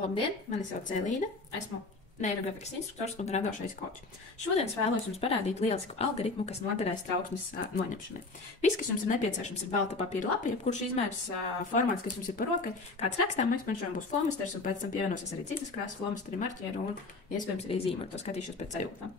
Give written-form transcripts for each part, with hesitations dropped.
Labdien, mani sauc Elīna, esmu neirografikas instruktors un radošais kočs. Šodien es vēlos jums parādīt lielisku algoritmu, kas noderēs trauksmes noņemšanai. Viss, kas jums ir nepieciešams, ir balta papīra lapa, jebkurš izmērs formāts, kas jums ir par rokai, kāds rakstāmais, man šodien būs flomasters, un pēc tam pievienosies arī citas krāsas flomasteri, marķieru un iespējams arī zīmoli, to skatīšos pēc sajūtām.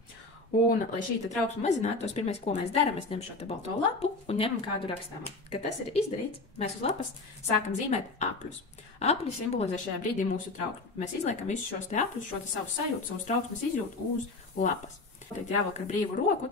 Un, lai šī trauksme mazinātos, pirmais, ko mēs darām, mēs ņemam šo te balto lapu un ņemam kādu rakstāmu. Kad tas ir izdarīts, mēs uz lapas sākam zīmēt apļus. Apļi simbolizē šajā brīdī mūsu trauksmi. Mēs izliekam visus šos te apļus, šo te savu sajūtu, savus trauksmes izjūtu uz lapas. Tad jāvelk ar brīvu roku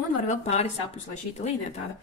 un var vilkt pāris apļus, lai šī līnija tāda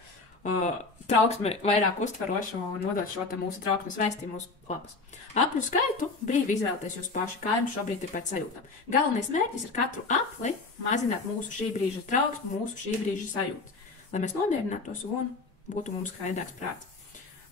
trauksme vairāk uztveroša un nodot šo te mūsu trauksmes vēstījumu uz lapas. Apļu skaitu brīvi izvēlēties jūs paši, kā jums šobrīd ir pēc sajūtām. Galvenais mērķis ir katru apli mazināt mūsu šī brīža trauksmi, mūsu šī brīža sajūtas, lai mēs nomierinātos un būtu mums skaidrāks prāts.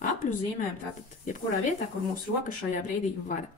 Apļu zīmējam tātad jebkurā vietā, kur mūsu roka šajā brīdī vada.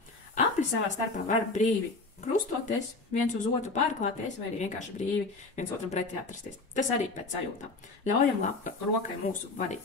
Apļi savā starpā var brīvi krustoties, viens uz otru pārklāties vai arī vienkārši brīvi viens otram pretī atrasties. Tas arī pēc sajūtām. Ļaujam rokai mūsu vadīt.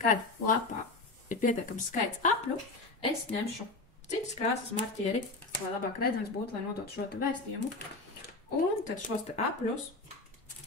Kad lapā ir pietiekams skaits apļu, es ņemšu citas krāsas marķieri, lai labāk redzams būtu, lai nodotu šo te vēstījumu. Un tad šos te apļus,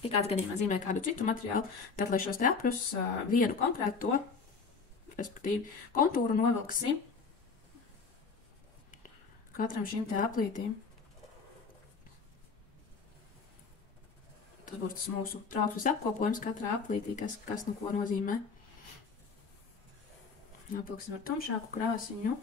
ja kāds gadījumā zīmē kādu citu materiālu, tad, lai šos te apļus vienu konkrētu to, respektīvi, kontūru novilksim katram šim te aplītīm. Tas būs tas mūsu trauksmes apkopojums katrā aplītī, kas nu ko nozīmē. Nopilksim ar tumšāku krāsiņu.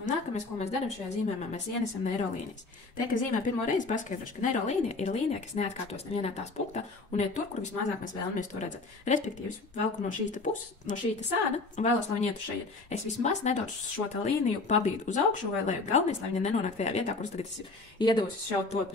Un nākamais, ko mēs darām šajā zīmējumā, mēs ienesam neirolīnijas. Tie, kas zīmē pirmo reizi, paskaidrošu, ka neirolīnija ir līnija, kas neatkārtos nevienā tās punktā un iet tur, kur vismazāk mēs vēlamies to redzēt. Respektīvi, velku no šīs te puses, no šī te sāda un vēlos, lai viņa ietu šeit. Es vismaz nedošu šo te līniju pabīdu uz augšu vai leju. Galvenais, lai viņa nenonāk tajā vietā, kuras tagad es ir iedosis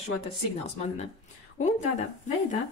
šo te signālu smadzenēm. Un tādā veidā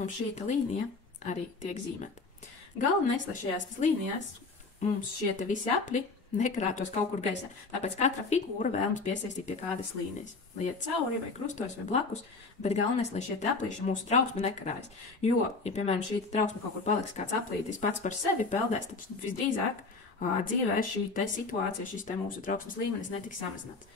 mums šī te līnija arī tiek zīmēta. Galvenais, lai šajās līnijās mums šie te visi apļi nekarātos kaut kur gaisā. Tāpēc katra figūra vēlams piesaistīt pie kādas līnijas. Lai iet cauri vai krustos vai blakus, bet galvenais, lai šie te aplīši mūsu trauksme nekarājas. Jo, ja, piemēram, šī trauksme kaut kur paliks kāds aplītis pats par sevi peldēs, tad visdrīzāk dzīvē šī te situācija, šis te mūsu trauksmes līmenis netiks samazināts.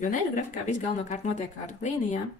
Jo neirografikā viss galvenokārt notiek ar līnijām,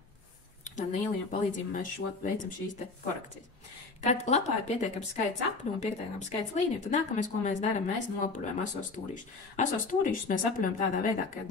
ar nīliju palīdzību mēs veicam šīs te korekcijas. Kad lapā ir pietiekams skaits apļu un pietiekams skaits līniju, tad nākamais, ko mēs darām, mēs nopuļojam asos stūrīšus. Asos stūrīšus mēs apaļojam tādā veidā, kad,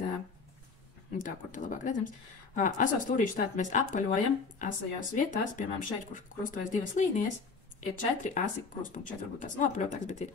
tā, kur te labāk redzams, asos stūrīšus tātad mēs apaļojam asajās vietās, piemēram šeit, kur krustojas divas līnijas, ir 4 asi krustpunkti, šeit varbūt tāds nopuļotāks, bet ir.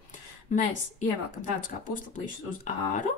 Mēs ievelkam tādus kā puslaplīšus uz āru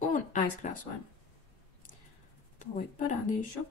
un aizkrāsojam. Tūlīt parādīšu.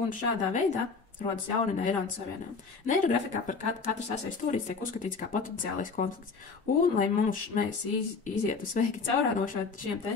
Un šādā veidā rodas jauni neironu savienojumi. Neirografikā par katru asais stūrītis tiek uzskatīts kā potenciālais konflikts. Un, lai mēs izietu sveiki caurā no šiem te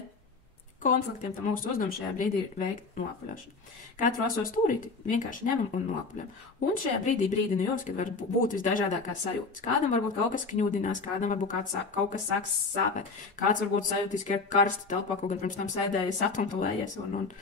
konfliktiem, tad mūsu uzdevums šajā brīdī ir veikt nopuļošanu. Katru aso stūrīti vienkārši ņemam un nopuļam. Un šajā brīdī brīdina jūs, kad var būt visdažādākās sajūtas. Kādam varbūt kaut kas kņūdinās, kādam varbūt kaut kas sāks sāpēt, kāds varbūt sajūtīs, ka ir karsti telpā, kaut gan pirms tam sēdējies, atumtulējies un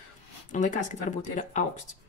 likās, ka varbūt ir augsts.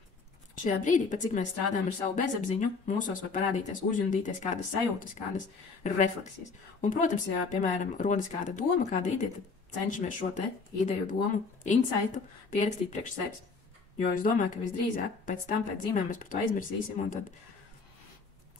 Šajā brīdī, pat cik mēs strādājam ar savu bezapziņu, mūsos var parādīties, uzjundīties kādas sajūtas, kādas refleksijas. Un, protams, ja, piemēram, rodas kāda doma, kāda ideja, tad cenšamies šo te ideju domu, insightu pierakstīt priekš sevis. Jo es domāju, ka visdrīzāk pēc zīmēm mēs par to aizmirsīsim, un tad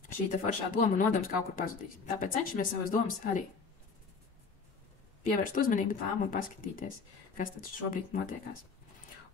šī te foršā doma nodams kaut kur pazudīs. Tāpēc cenšamies savas domas arī pievērst uzmanību tām un paskatīties, kas tad šobrīd notiekās.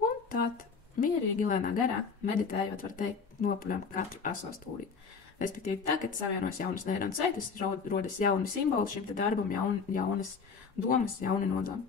Un tātad mierīgi, lēnā garā, meditējot, var teikt, nopuļam katru aso stūrīti. Respektīvi, tā, kad savienojas jaunas neironu saites, rodas jauni simboli šim te darbam, jaunas domas, jauni nodomi.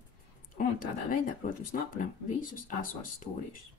Un tādā veidā, protams, nopuļam visus asos stūrīšus.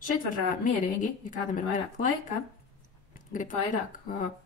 Šeit var mierīgi, ja kādam ir vairāk laika, grib vairāk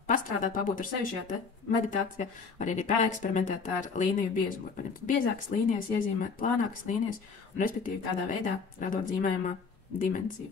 pastrādāt, pabūt ar sevi šajā te meditācijā, var arī pēksperimentēt ar līniju biezumu. Paņemt biezākas līnijas, iezīmēt plānākas līnijas un, respektīvi, tādā veidā radot zīmējumā dimensiju,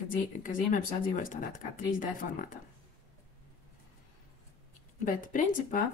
ka zīmējums atdzīvojas tādā tā kā 3D formātā. Bet, principā,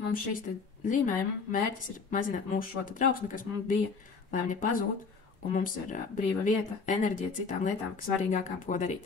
mums šīs te zīmējuma mērķis ir mazināt mūsu šo te trauksmi, kas mums bija, lai viņa pazūd, un mums ir brīva vieta, enerģija citām lietām, svarīgākām, ko darīt.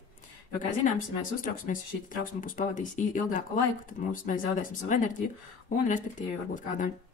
Jo, kā zināms, ja mēs uztrauksimies, ja šī trauksme būs pavadījis ilgāku laiku, tad mēs zaudēsim savu enerģiju un, respektīvi, varbūt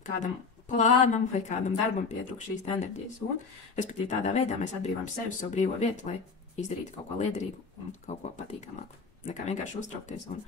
kādam plānam vai kādam darbam pietrūk šīs enerģijas. Un, respektīvi, tādā veidā mēs atbrīvojam sevi uz savu brīvo vietu, lai izdarītu kaut ko liederīgu un kaut ko patīkamāku, nekā vienkārši uztraukties un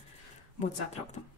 būt satrauktam.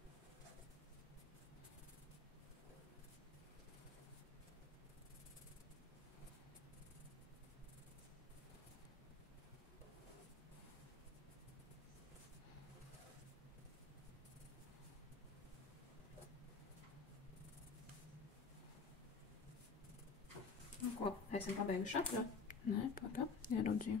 Nu, ko, esam pabeiguši apļot? Nē, pagā, ieraudzīju.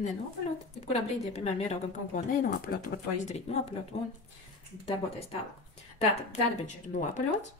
Nenopaļot. Jebkurā brīdī, ja, piemēram, ieraugam kaut ko nenopaļot, var to izdarīt nopaļot un darboties tālāk. Tātad darbiņš ir nopaļots.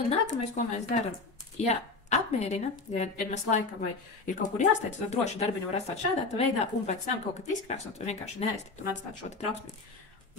Un nākamais, ko mēs daram, ja apmierina, ja ir mēs laika vai ir kaut kur jāsteidz, tad droši darbiņu var atstāt šādā veidā un pēc tam kaut kad izkrāsot vai vienkārši neaiztikt un atstāt šo trauksmi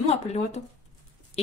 nopaļotu,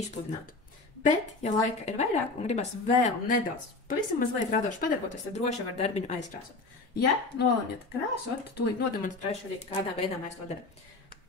izpludinātu. Bet, ja laika ir vairāk un gribas vēl nedaudz, pavisam mazliet radoši padarboties, tad droši var darbiņu aizkrāsot. Ja nolemjat krāsot, tad tūlīt nodemonstrēšu arī, kādā veidā mēs to darām.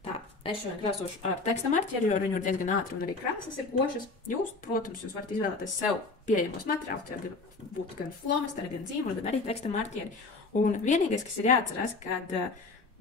Tā, es šodien krāsošu ar teksta marķeri, jo viņu ir diezgan ātri un arī krāsas ir košas. Jūs, protams, jūs varat izvēlēties sev pieejamos materiālus, tie būtu gan flomasteri, gan zīmoli, gan arī teksta marķeri. Un vienīgais, kas ir jāatcerās, kad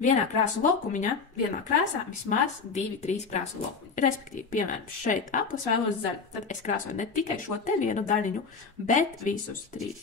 vienā krāsu laukumiņā, vienā krāsā vismaz 2-3 krāsu laukumiņi. Respektīvi, piemēram, šeit aplis vēlos zaļu, tad es krāsoju ne tikai šo te vienu daļiņu, bet visus 3.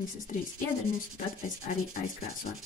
Visas 3 iedaļņus, tad es arī aizkrāsoju.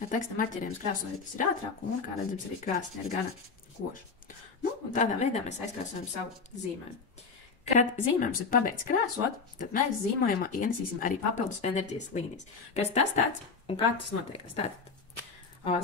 Ar teksta marķeriem krāsojot, tas ir ātrāk, un, kā redzams, arī krāsne ir gana koša. Nu, un tādā veidā mēs aizkrāsojam savu zīmējumu. Kad zīmējums ir pabeigts krāsot, tad mēs zīmējumā ienesīsim arī papildus enerģijas līnijas. Kas tas tāds un kā tas notiekās? Tātad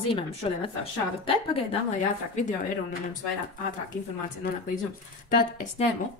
zīmējums šodien atstāvu šādu te pagaidām, lai ātrāk video ir un jums vairāk ātrāk informācija nonāk līdz jums. Tad es ņemu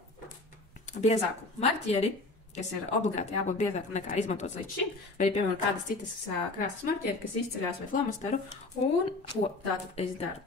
biezāku marķieri, kas ir obligāti jābūt biezākam nekā izmantots līdz šim, vai, piemēram, kādas citas krāsas marķieri, kas izceļās vai flomasteru, un ko tātad es daru?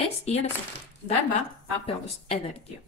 Es ienesu darbā papildus enerģiju.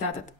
Tātad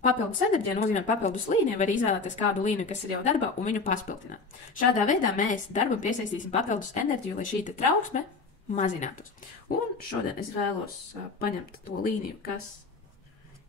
papildus enerģija nozīmē papildus līniju, var izvēlēties kādu līniju, kas ir jau darbā, un viņu paspiltināt. Šādā veidā mēs darbam piesaistīsim papildus enerģiju, lai šī trauksme mazinātos. Un šodien es vēlos paņemt to līniju, kas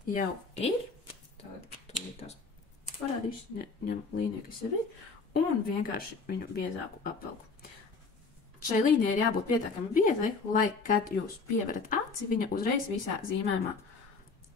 jau ir. Tās parādīšu, ņem līniju, kas jau ir, un vienkārši viņu biezāku apvelku. Šai līnijai ir jābūt pietiekami biezai, lai, kad jūs pieverat aci, viņa uzreiz visā zīmējumā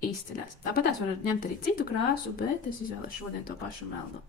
izceļās. Tāpat tās varat ņemt arī citu krāsu, bet es izvēlēšu šodien to pašu melno.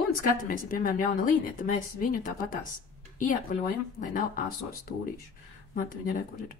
Un skatāmies, ja, piemēram, jauna līnija, tad mēs viņu tāpatās ieapaļojam, lai nav aso stūrīšu. Man te viņa kur ir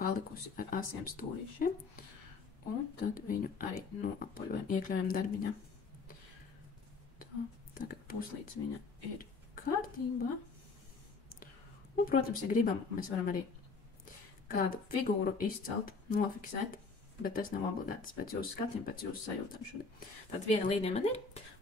palikusi ar asiem stūrīšiem. Un tad viņu arī noapaļojam, iekļaujam darbiņā. Tā, tagad puslīdz viņa ir kārtībā. Un, protams, ja gribam, mēs varam arī kādu figūru izcelt, nofiksēt, bet tas nav obligāts pēc jūsu skatiem, pēc jūsu sajūtām šodien. Tad viena līnija man ir,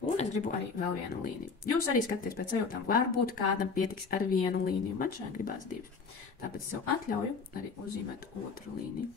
un es gribu arī vēl vienu līniju. Jūs arī skaties pēc sajūtām, varbūt kādam pietiks ar vienu līniju, man šajā gribās divas. Tāpēc es sev atļauju arī uzzīmēt otru līniju.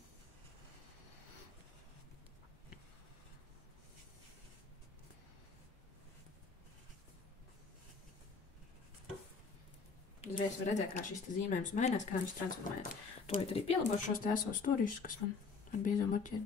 Uzreiz var redzēt, kā šis zīmējums mainās, kā viņš transformējas. To arī pielabošu šos te esos stūrišus, kas man ar biezo marķieri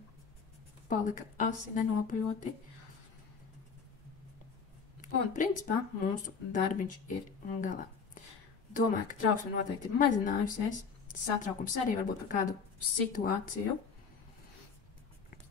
palika asi nenopaļoti. Un, principā, mūsu darbiņš ir galā. Domāju, ka trauksme noteikti ir mazinājusies. Satraukums arī varbūt par kādu situāciju.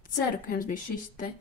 Ceru, ka jums bija šis te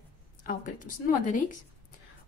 algoritms noderīgs.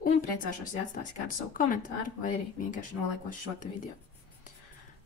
Un priecāšos, ja atstāsi kādu savu komentāru vai arī vienkārši nolaikos šo te video.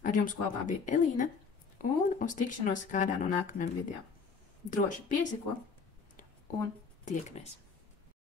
Ar jums kopā bija Elīna, un uz tikšanos kādā no nākamajiem video. Droši pieseko un tiekamies!